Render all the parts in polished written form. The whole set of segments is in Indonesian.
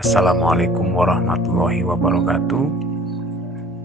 Assalamualaikum warahmatullahi wabarakatuh.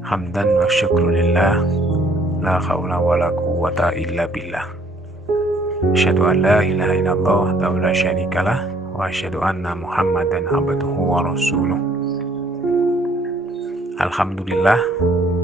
Hamdan wa syukrulillah, la haula wa la quwwata illa billah. Asyhadu an la ilaha illallah wa la syarikalah wa asyhadu anna Muhammadan abduhu wa rasuluh. Alhamdulillah,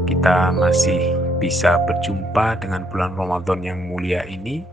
kita masih bisa berjumpa dengan bulan Ramadan yang mulia ini,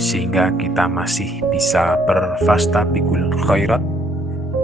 sehingga kita masih bisa berfastabiqul khairat,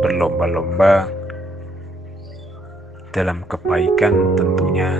berlomba-lomba dalam kebaikan, tentunya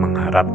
mengharap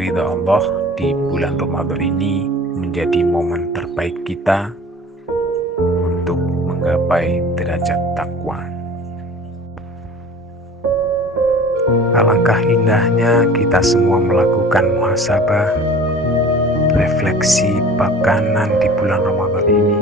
ridha Allah di bulan Ramadan ini menjadi momen terbaik kita untuk menggapai derajat takwa. Alangkah indahnya kita semua melakukan muhasabah, refleksi pekanan di bulan Ramadan ini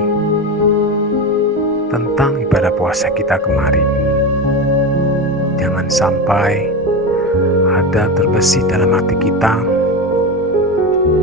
tentang ibadah puasa kita kemarin. Jangan sampai ada terbesit dalam hati kita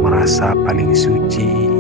merasa paling suci,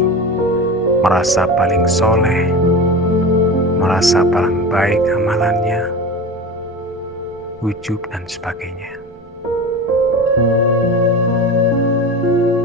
merasa paling soleh, merasa paling baik amalannya, ujub dan sebagainya.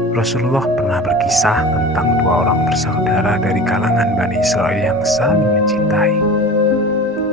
Rasulullah pernah berkisah tentang dua orang bersaudara dari kalangan Bani Israel yang saling mencintai.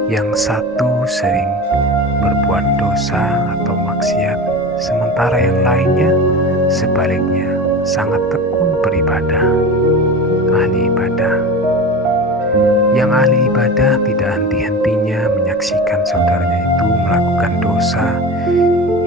Yang satu sering berbuat dosa atau maksiat, sementara yang lainnya sebaliknya sangat tekun beribadah, ahli ibadah. Yang ahli ibadah tidak henti-hentinya menyaksikan saudaranya itu melakukan dosa,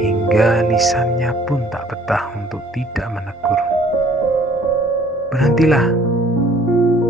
hingga lisannya pun tak betah untuk tidak menegur. Berhentilah,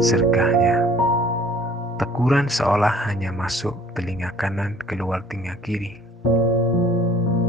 sergahnya. Teguran seolah hanya masuk telinga kanan, keluar telinga kiri.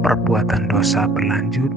Perbuatan dosa berlanjut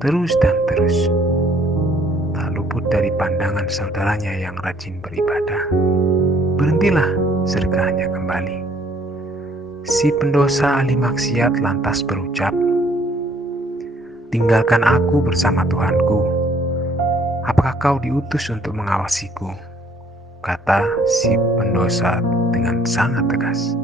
terus dan terus, tak luput dari pandangan saudaranya yang rajin beribadah. Berhentilah, sergahnya kembali. Si pendosa ahli maksiat lantas berucap, "Tinggalkan aku bersama Tuhanku. Apakah kau diutus untuk mengawasiku?" Kata si pendosa dengan sangat tegas.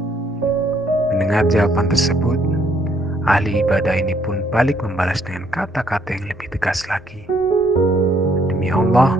Mendengar jawaban tersebut, ahli ibadah ini pun balik membalas dengan kata-kata yang lebih tegas lagi. Demi Allah,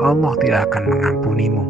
Allah tidak akan mengampunimu.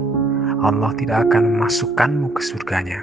Allah tidak akan memasukkanmu ke surganya."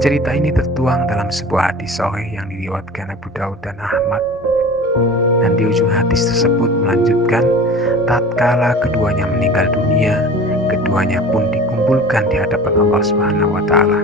Cerita ini tertuang dalam sebuah hadis sahih yang diriwayatkan Abu Daud dan Ahmad. Dan di ujung hadis tersebut melanjutkan, tatkala keduanya meninggal dunia, keduanya pun dikumpulkan di hadapan Allah Subhanahu wa Ta'ala.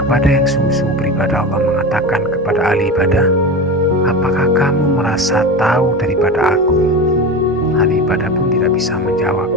Kepada yang sungguh-sungguh beribadah, Allah mengatakan kepada ahli ibadah, "Apakah kamu merasa tahu daripada aku?" Ahli ibadah pun tidak bisa menjawab.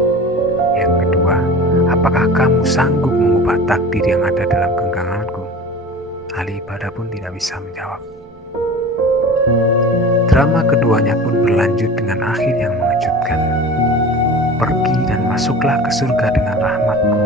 Yang kedua, "Apakah kamu sanggup mengubah takdir yang ada dalam genggamanku?" Ahli ibadah pun tidak bisa menjawab. Drama keduanya pun berlanjut dengan akhir yang mengejutkan. "Pergi dan masuklah ke surga dengan rahmatku,"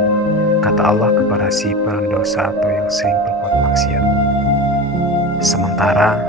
kata Allah kepada si pendosa atau yang sering berbuat maksiat. Sementara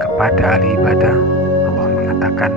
kepada ahli ibadah, Allah mengatakan,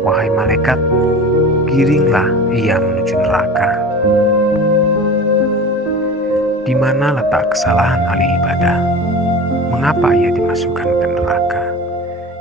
"Wahai malaikat, giringlah ia menuju neraka." Di mana letak kesalahan ahli ibadah? Mengapa ia dimasukkan ke neraka?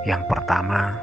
Yang pertama,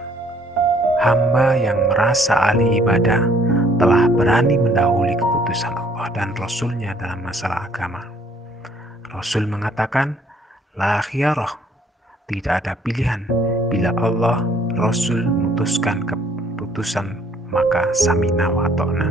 hamba yang merasa ahli ibadah telah berani mendahului keputusan Allah dan Rasul-Nya dalam masalah agama. Rasul mengatakan, "La khiyarah," tidak ada pilihan. Bila Allah, Rasul memutuskan keputusan, maka samina wa ta'na.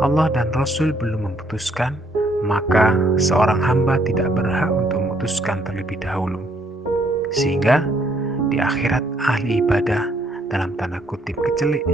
Allah dan Rasul belum memutuskan, maka seorang hamba tidak berhak untuk memutuskan terlebih dahulu. Sehingga di akhirat ahli ibadah dalam tanda kutip kecelik.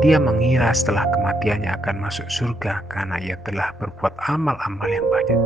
Dia mengira setelah kematiannya akan masuk surga karena ia telah berbuat amal-amal yang banyak.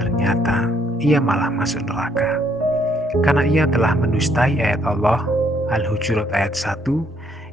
Ternyata ia malah masuk neraka karena ia telah mendustai ayat Allah, Al-Hujurat ayat 1,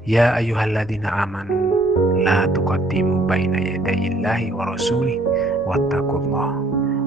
"Ya ayyuhalladzina amanu la tuqaddimu baina yadayillahi wa rasulih wattaqullah."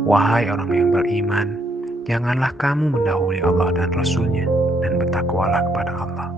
Wahai orang yang beriman, janganlah kamu mendahului Allah dan Rasul-Nya, dan bertakwalah kepada Allah.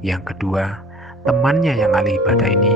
Yang kedua, Temannya yang ahli ibadah ini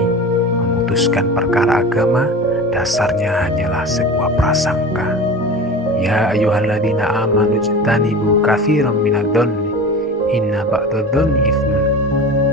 memutuskan perkara agama, dasarnya hanyalah sebuah prasangka. Ya ayyuhalladzina amanu jtanibu katsiran minadh-dhonni inna ba'dadh-dhonni itsmun.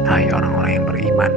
Hai orang-orang yang beriman,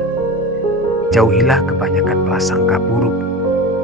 jauhilah kebanyakan prasangka buruk,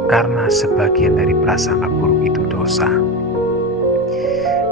karena sebagian dari prasangka buruk itu dosa.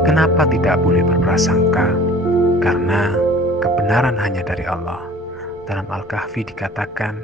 Kenapa tidak boleh berprasangka? Karena kebenaran hanya dari Allah. Dalam Al-Kahfi dikatakan,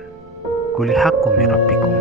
Qul haqqu min rabbikum.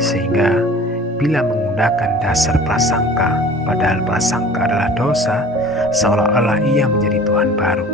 Sehingga bila menggunakan dasar prasangka, padahal prasangka adalah dosa, seolah-olah ia menjadi Tuhan baru,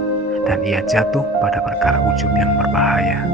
dan ia jatuh pada perkara ujub yang berbahaya.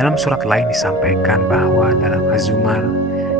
Dalam surat lain disampaikan bahwa dalam Az-Zumar,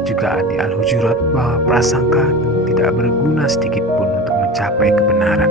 juga di Al-Hujurat, bahwa prasangka tidak berguna sedikit pun untuk mencapai kebenaran.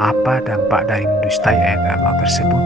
Apa dampak dari mendustai ayat Allah tersebut?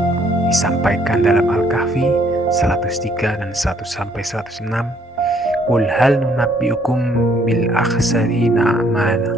Disampaikan dalam Al-Kahfi 103 dan 100-106. Qul hal nunabbiukum bil akhsarina a'mala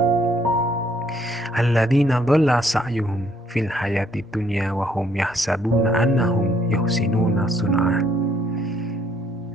alladzina dhalla sa'yuhum fil hayati dunya wa hum yahsabuna annahum yuhsinuna sun'a.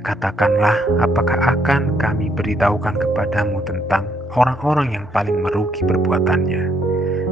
Katakanlah, apakah akan kami beritahukan kepadamu tentang orang-orang yang paling merugi perbuatannya,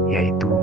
yaitu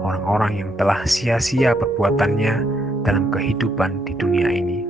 orang-orang yang telah sia-sia perbuatannya dalam kehidupan di dunia ini.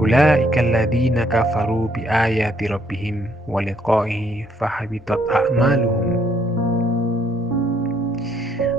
Ulaika alladzina kafaru bi ayati rabbihim wa liqa'ihi fahabitat a'maluhum.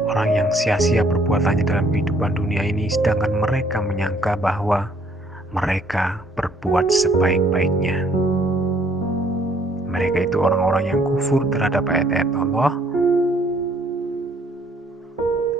Orang yang sia-sia perbuatannya dalam kehidupan dunia ini, sedangkan mereka menyangka bahwa mereka berbuat sebaik-baiknya. Mereka itu orang-orang yang kufur terhadap ayat-ayat Allah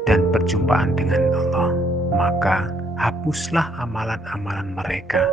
dan perjumpaan dengan Allah, maka hapuslah amalan-amalan mereka.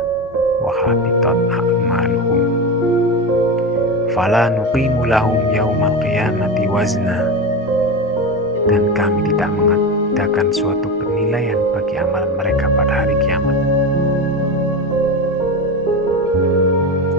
Wahabitat a'maluhum fala nuqimu lahum yaumal qiyamati wazna. Dan kami tidak mengadakan suatu penilaian bagi amalan mereka pada hari kiamat.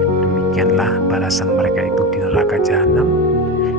Demikianlah balasan mereka itu di neraka jahanam,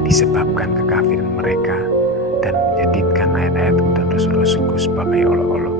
disebabkan kekafiran mereka dan menjadikan ayat-ayatku dan rasul-rasulku sebagai olok-olok.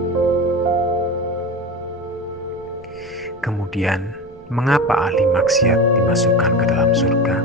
Kemudian, mengapa ahli maksiat dimasukkan ke dalam surga?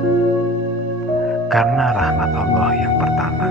Karena rahmat Allah yang pertama.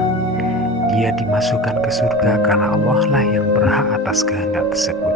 Dia dimasukkan ke surga karena Allah lah yang berhak atas kehendak tersebut.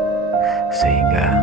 Sehingga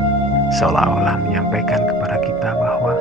seolah-olah menyampaikan kepada kita bahwa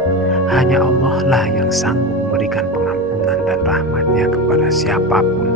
hanya Allah lah yang sanggup memberikan pengampunan dan rahmatnya kepada siapapun.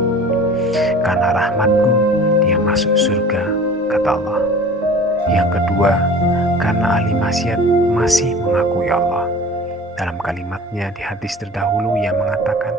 Karena rahmatku, dia masuk surga, kata Allah. Yang kedua, karena ahli maksiat masih mengakui Allah. Dalam kalimatnya di hadis terdahulu ia mengatakan,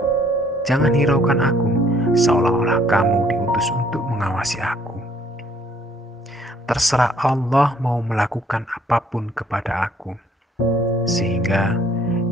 jangan hiraukan aku, seolah-olah kamu diutus untuk mengawasi aku. Terserah Allah mau melakukan apapun kepada aku. Sehingga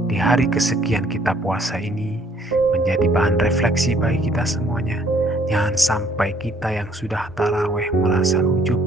di hari kesekian kita puasa ini menjadi bahan refleksi bagi kita semuanya. Jangan sampai kita yang sudah taraweh merasa ujub,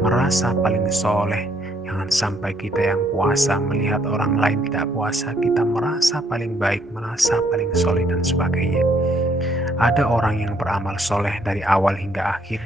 merasa paling soleh. Jangan sampai kita yang puasa melihat orang lain tidak puasa, kita merasa paling baik, merasa paling soleh dan sebagainya. Ada orang yang beramal soleh dari awal hingga akhir,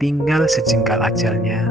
tinggal sejengkal ajalnya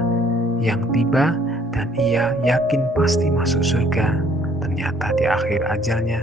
yang tiba dan ia yakin pasti masuk surga. Ternyata di akhir ajalnya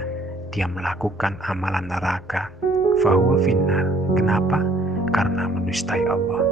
dia melakukan amalan neraka. Fahuwa finnar. Kenapa? Karena mendustai Allah.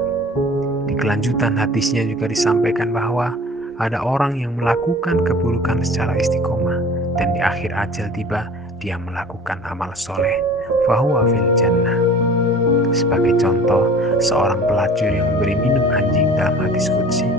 Di kelanjutan hadisnya juga disampaikan bahwa ada orang yang melakukan keburukan secara istiqomah dan di akhir ajal tiba dia melakukan amal soleh. Fahuwa fil jannah. Sebagai contoh, seorang pelacur yang memberi minum anjing dalam hadis qudsi,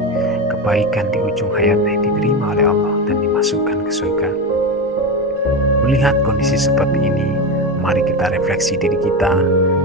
kebaikan di ujung hayatnya diterima oleh Allah dan dimasukkan ke surga. Melihat kondisi seperti ini, mari kita refleksi diri kita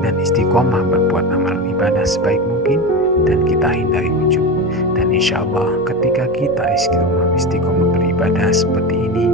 dan istiqomah berbuat amal ibadah sebaik mungkin dan kita hindari ujub. Dan insya Allah ketika kita istiqomah beribadah seperti ini,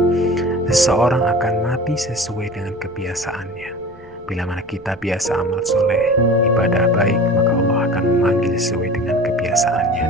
seseorang akan mati sesuai dengan kebiasaannya. Bila mana kita biasa amal soleh, ibadah baik, maka Allah akan memanggil sesuai dengan kebiasaannya.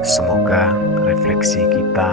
Semoga refleksi kita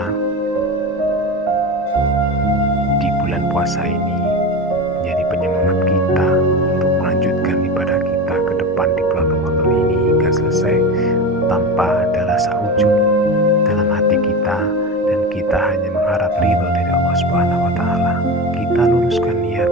di bulan puasa ini menjadi penyemangat kita untuk melanjutkan ibadah kita ke depan. ridho dari Allah Subhanahu wa Ta'ala. Kita luruskan niat,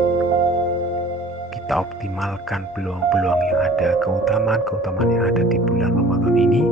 kita optimalkan peluang-peluang yang ada, keutamaan-keutamaan yang ada di bulan Ramadan ini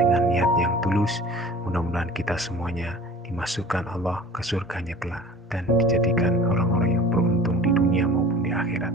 dengan niat yang tulus. Mudah-mudahan kita semuanya dimasukkan Allah ke surganya kelak dan dijadikan orang-orang yang beruntung di dunia maupun di akhirat.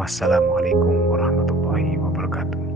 Wassalamualaikum warahmatullahi wabarakatuh.